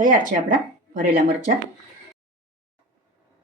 તૈયાર છે આપણા ભરેલા મરચાં।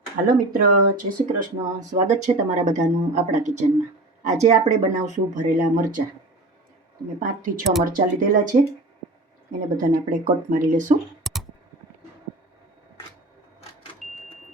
હાલો મિત્રો, જય શ્રી કૃષ્ણ। સ્વાગત છે તમારા બધાનું આપણા કિચનમાં। આજે આપણે બનાવશું ભરેલા મરચાં। મેં 5 થી 6 મરચાં લીધેલા છે, એને બધાને આપણે કટ મારી લેશું।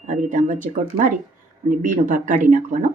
આવી રીતે આમ વચ્ચે કટ મારી અને બીનો ભાગ કાઢી નાખવાનો।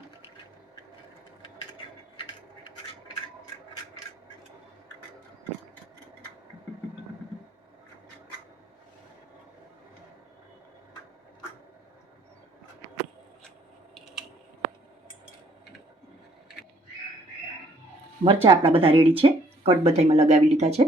મરચાં આપણા બધા રેડી છે, કટ બધામાં લગાવી લીધા છે।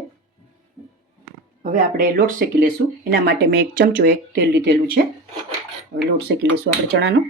હવે આપણે લોટ શેકી લેશું। એના માટે મેં 1 ચમચો તેલ લીધેલું છે। હવે લોટ શેકી લેશું આપણે ચણાનો।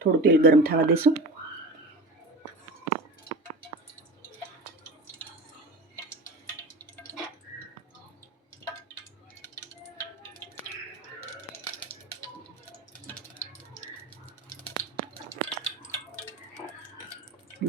થોડું તેલ ગરમ થવા દઈશું।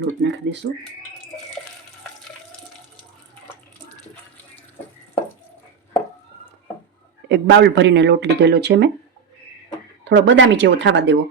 લોટ નાખી દઈશું। એક બાઉલ ભરીને લોટ લીધેલો છે મેં, થોડો બદામી જેવો થવા દેવો।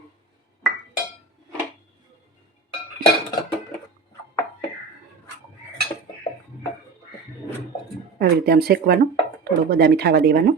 આવી રીતે આમ શેકવાનો, થોડો બદામી થવા દેવાનો।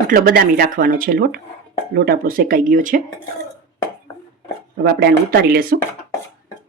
આટલો બદામી રાખવાનો છે લોટ। લોટ આપણો શેકાઈ ગયો છે। હવે આપણે આને ઉતારી લેશું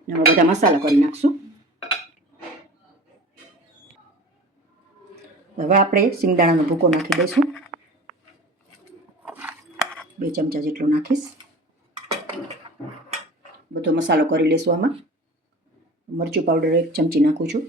અને હવે બધા મસાલા કરી નાખશું। હવે આપણે સિંગદાણાનો ભૂકો નાખી દઈશું। 2 ચમચા જેટલો નાખીશ। બધો મસાલો કરી લેશું આમાં। મરચું પાવડર 1 ચમચી નાખું છું।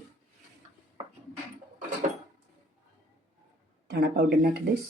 ધાણા પાવડર નાખી દઈશ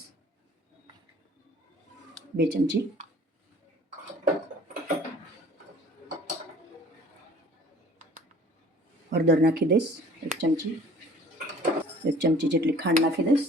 2 ચમચી। હળદર નાખી દઈશ 1 ચમચી। 1 ચમચી જેટલી ખાંડ નાખી દઈશ।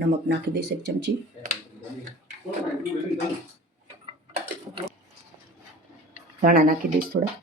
નમક નાખી દઈશ 1 ચમચી। ધાણા નાખી દઈશ થોડા।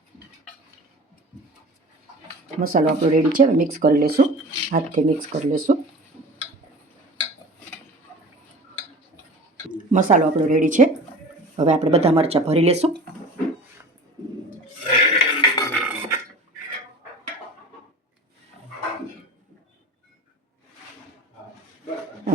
મસાલો આપણો રેડી છે। હવે મિક્સ કરી લેશું, હાથથી મિક્સ કરી લેશું। મસાલો આપણો રેડી છે। હવે આપણે બધા મરચાં ભરી લેશું।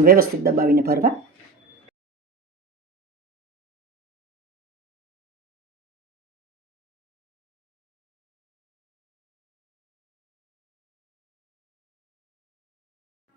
વ્યવસ્થિત દબાવીને ભરવા।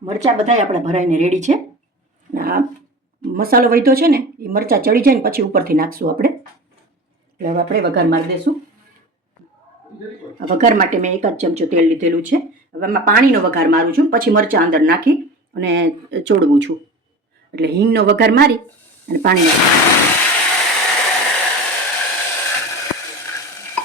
મરચાં બધા આપણા ભરાઈને રેડી છે। આ મસાલો વધ્યો છે ને, એ મરચાં ચડી જાય ને પછી ઉપરથી નાખશું આપણે। એટલે હવે આપણે વઘાર મારી દઈશું। વઘાર માટે મેં 1 ચમચો તેલ લીધેલું છે। હવે એમાં પાણીનો વઘાર મારું છું, પછી મરચાં અંદર નાખી અને ચોળવું છું। એટલે હિંગનો વઘાર મારી અને પાણી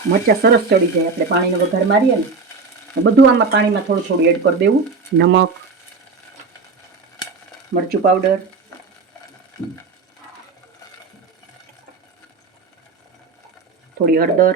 મરચાં સરસ ચડી જાય। આપણે પાણીનો વઘાર મારીએ ને બધું આમાં પાણીમાં થોડું થોડું એડ કરી દેવું। નમક, મરચું પાવડર, થોડી હળદર,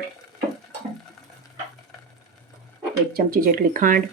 1 ચમચી જેટલી ખાંડ।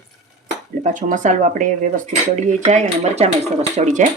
એટલે પાછો મસાલો આપણે વ્યવસ્થિત ચડી જાય અને મરચાંમાં સરસ ચડી જાય,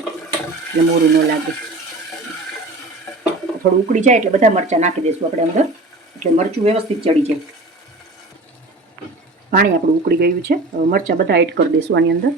એટલે મોરું ન લાગે। થોડું ઉકળી જાય એટલે બધા મરચાં નાખી દઈશું આપણે અંદર, એટલે મરચું વ્યવસ્થિત ચડી જાય। પાણી આપણું ઉકળી ગયું છે। હવે મરચાં બધા એડ કરી દઈશું આની અંદર,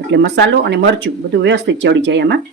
એટલે મસાલો અને મરચું બધું વ્યવસ્થિત ચડી જાય આમાં।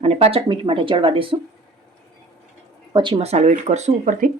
અને 5 મિનિટ માટે ચડવા દઈશું, પછી મસાલો એડ કરશું ઉપરથી।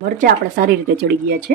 મરચાં આપણે સારી રીતે ચડી ગયા છે।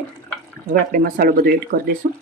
હવે આપણે મસાલો બધો એડ કરી દઈશું।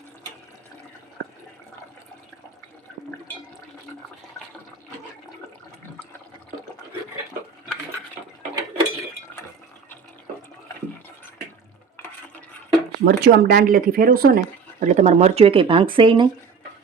મરચું આમ દાંડલેથી ફેરવશો ને એટલે તમારું મરચું એ કંઈ ભાંગશે નહીં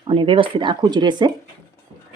અને વ્યવસ્થિત આખું જ રહેશે।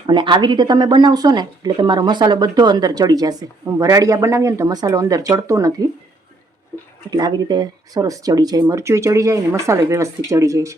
અને આવી રીતે તમે બનાવશો ને એટલે તમારો મસાલો બધો અંદર ચડી જશે. હું વરાળિયા બનાવીએ ને તો મસાલો અંદર ચડતો નથી, એટલે આવી રીતે સરસ ચડી જાય, મરચું ચડી જાય ને મસાલો વ્યવસ્થિત ચડી જાય છે.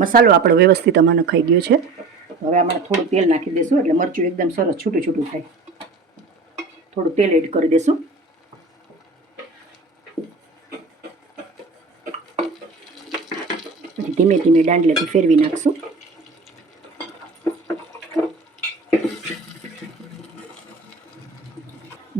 મસાલો આપણો વ્યવસ્થિત આમાં નખાઈ ગયો છે. હવે આમાં થોડું તેલ નાખી દઈશું એટલે મરચું એકદમ સરસ છૂટું છૂટું થાય. થોડું તેલ એડ કરી દઈશું. પછી ધીમે ધીમે દાંડલેથી ફેરવી નાખશું.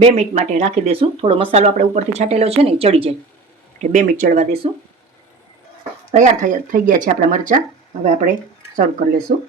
બે મિનિટ માટે રાખી દઈશું. થોડો મસાલો આપણે ઉપરથી છાંટેલો છે ને એ ચડી જાય એટલે 2 મિનિટ ચડવા દઈશું. તૈયાર થઈ ગયા છે આપણા મરચાં. હવે આપણે સર્વ કરી લઈશું.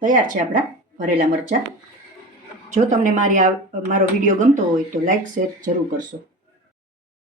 તૈયાર છે આપણા ભરેલા મરચાં. જો તમને મારો વિડીયો ગમતો હોય તો લાઈક શેર જરૂર કરશો.